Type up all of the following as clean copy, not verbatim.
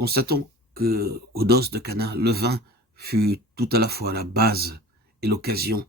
Constatons que, aux noces de Cana, le vin fut tout à la fois la base et l'occasion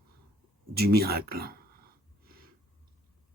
du miracle.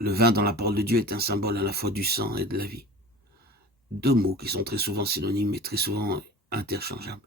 Le vin dans la parole de Dieu est un symbole à la fois du sang et de la vie. Deux mots qui sont très souvent synonymes et très souvent interchangeables.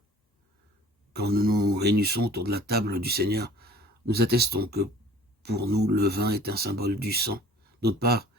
Quand nous nous réunissons autour de la table du Seigneur, nous attestons que pour nous, le vin est un symbole du sang. D'autre part,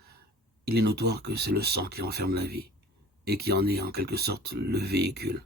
il est notoire que c'est le sang qui renferme la vie et qui en est en quelque sorte le véhicule.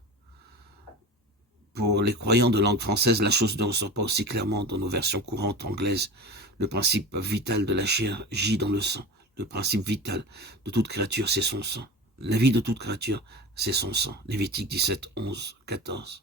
Pour les croyants de langue française, la chose ne ressort pas aussi clairement dans nos versions courantes anglaises. Le principe vital de la chair gît dans le sang. Le principe vital de toute créature, c'est son sang. La vie de toute créature, c'est son sang. Lévitique 17, 11, 14.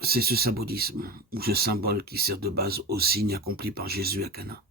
C'est ce symbolisme, ou ce symbole qui sert de base au signe accompli par Jésus à Cana.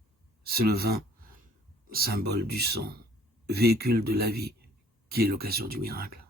C'est le vin, symbole du sang, véhicule de la vie, qui est l'occasion du miracle.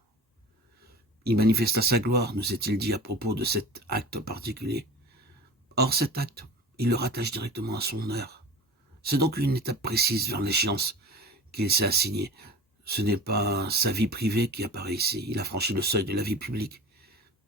Il manifesta sa gloire, nous est-il dit à propos de cet acte particulier. Or, cet acte, il le rattache directement à son heure. C'est donc une étape précise vers l'échéance qu'il s'est assignée. Ce n'est pas sa vie privée qui apparaît ici. Il a franchi le seuil de la vie publique.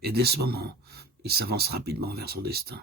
Et dès ce moment, il s'avance rapidement vers son destin.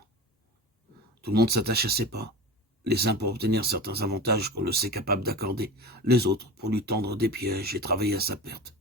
Tout le monde s'attache à ses pas. Les uns pour obtenir certains avantages qu'on le sait capable d'accorder, les autres pour lui tendre des pièges et travailler à sa perte.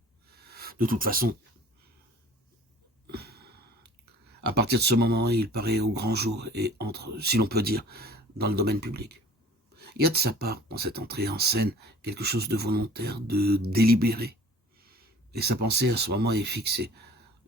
De toute façon, à partir de ce moment, il paraît au grand jour et entre, si l'on peut dire, dans le domaine public. Il y a de sa part, dans cette entrée en scène, quelque chose de volontaire, de délibéré. Et sa pensée, à ce moment, est fixée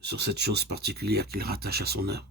sur cette chose particulière qu'il rattache à son heure.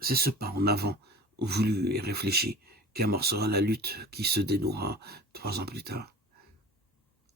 C'est ce pas en avant, voulu et réfléchi, qui amorcera la lutte qui se dénouera 3 ans plus tard.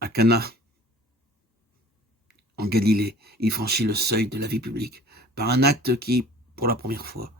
À Cana, en Galilée, il franchit le seuil de la vie publique par un acte qui, pour la première fois,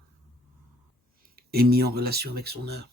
est mis en relation avec son heure.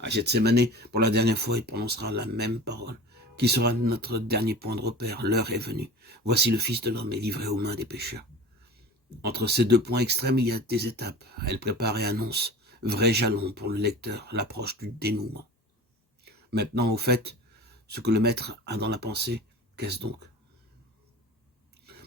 À Gethsémane, pour la dernière fois, il prononcera la même parole, qui sera notre dernier point de repère. L'heure est venue. Voici le Fils de l'homme est livré aux mains des pécheurs. Entre ces deux points extrêmes, il y a des étapes. Elle prépare et annonce, vrai jalon pour le lecteur, l'approche du dénouement. Maintenant, au fait, ce que le maître a dans la pensée, qu'est-ce donc?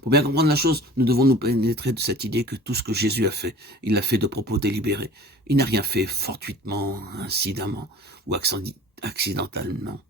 Pour bien comprendre la chose, nous devons nous pénétrer de cette idée que tout ce que Jésus a fait, il l'a fait de propos délibérés. Il n'a rien fait fortuitement, incidemment ou accidentellement.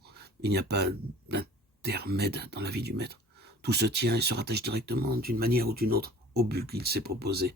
Il n'y a pas d'intermède dans la vie du maître. Tout se tient et se rattache directement, d'une manière ou d'une autre, au but qu'il s'est proposé,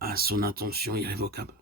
à son intention irrévocable.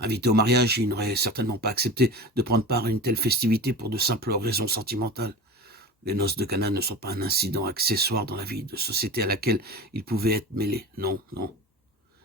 Invité au mariage, il n'aurait certainement pas accepté de prendre part à une telle festivité pour de simples raisons sentimentales. Les noces de Cana ne sont pas un incident accessoire dans la vie de société à laquelle il pouvait être mêlé. Non, non.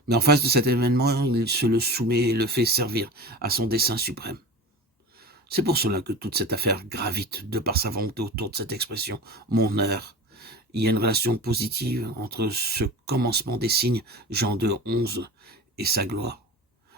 Mais en face de cet événement, il se le soumet et le fait servir à son dessein suprême. C'est pour cela que toute cette affaire gravite de par sa volonté autour de cette expression « mon heure ». Il y a une relation positive entre ce commencement des signes, Jean 2, 11, et sa gloire.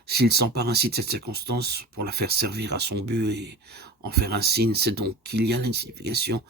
S'il s'empare ainsi de cette circonstance pour la faire servir à son but et en faire un signe, c'est donc qu'il y a une signification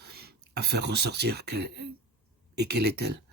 à faire ressortir. Et quelle est-elle?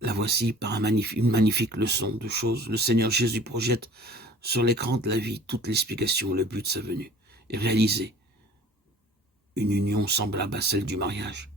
La voici par une magnifique leçon de choses. Le Seigneur Jésus projette sur l'écran de la vie toute l'explication, le but de sa venue, et réaliser une union semblable à celle du mariage,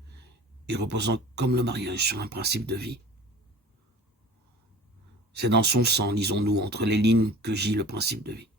et reposant comme le mariage sur un principe de vie. C'est dans son sang, lisons-nous, entre les lignes, que gît le principe de vie.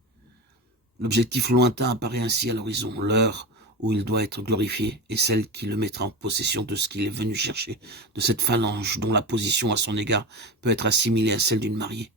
L'objectif lointain apparaît ainsi à l'horizon. L'heure où il doit être glorifié est celle qui le mettra en possession de ce qu'il est venu chercher, de cette phalange dont la position à son égard peut être assimilée à celle d'une mariée.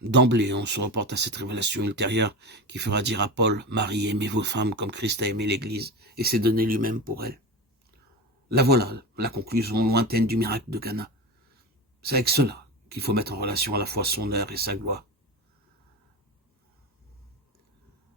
D'emblée, on se reporte à cette révélation ultérieure qui fera dire à Paul « Marie, aimez vos femmes comme Christ a aimé l'Église et s'est donné lui-même pour elle ». La voilà, la conclusion lointaine du miracle de Cana. C'est avec cela qu'il faut mettre en relation à la fois son heure et sa gloire.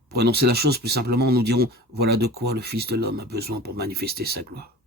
Pour énoncer la chose plus simplement, nous dirons « Voilà de quoi le Fils de l'homme a besoin pour manifester sa gloire. »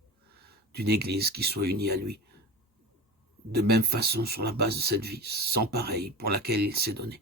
D'une Église qui soit unie à lui, de même façon sur la base de cette vie, sans pareil, pour laquelle il s'est donné.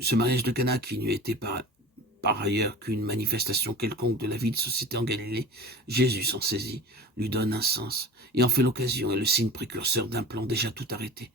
Ce mariage de Cana, qui n'eût été par ailleurs qu'une manifestation quelconque de la vie de société en Galilée, Jésus s'en saisit, lui donne un sens, et en fait l'occasion et le signe précurseur d'un plan déjà tout arrêté.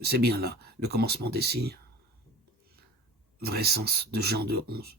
C'est bien là le commencement des signes. vrai sens de Jean 2,11.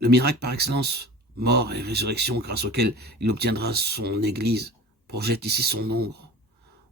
Le miracle par excellence, mort et résurrection grâce auquel il obtiendra son Église, projette ici son ombre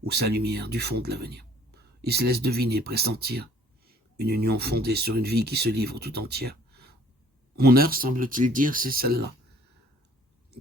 ou sa lumière du fond de l'avenir. Il se laisse deviner, pressentir une union fondée sur une vie qui se livre tout entière. Mon heure, semble-t-il dire, c'est celle-là.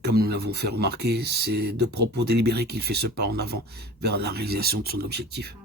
Comme nous l'avons fait remarquer, c'est de propos délibérés qu'il fait ce pas en avant vers la réalisation de son objectif.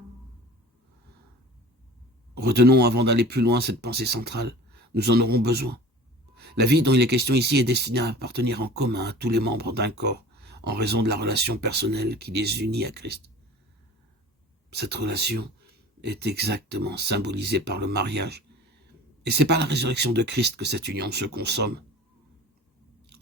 Retenons avant d'aller plus loin cette pensée centrale. Nous en aurons besoin. La vie dont il est question ici est destinée à appartenir en commun à tous les membres d'un corps, en raison de la relation personnelle qui les unit à Christ. Cette relation est exactement symbolisée par le mariage. Et c'est par la résurrection de Christ que cette union se consomme.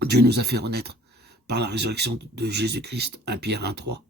Dieu nous a fait renaître par la résurrection de Jésus-Christ, 1 Pierre 1,3.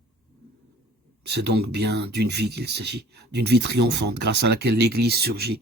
C'est donc bien d'une vie qu'il s'agit, d'une vie triomphante grâce à laquelle l'Église surgit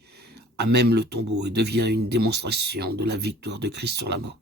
à même le tombeau et devient une démonstration de la victoire de Christ sur la mort.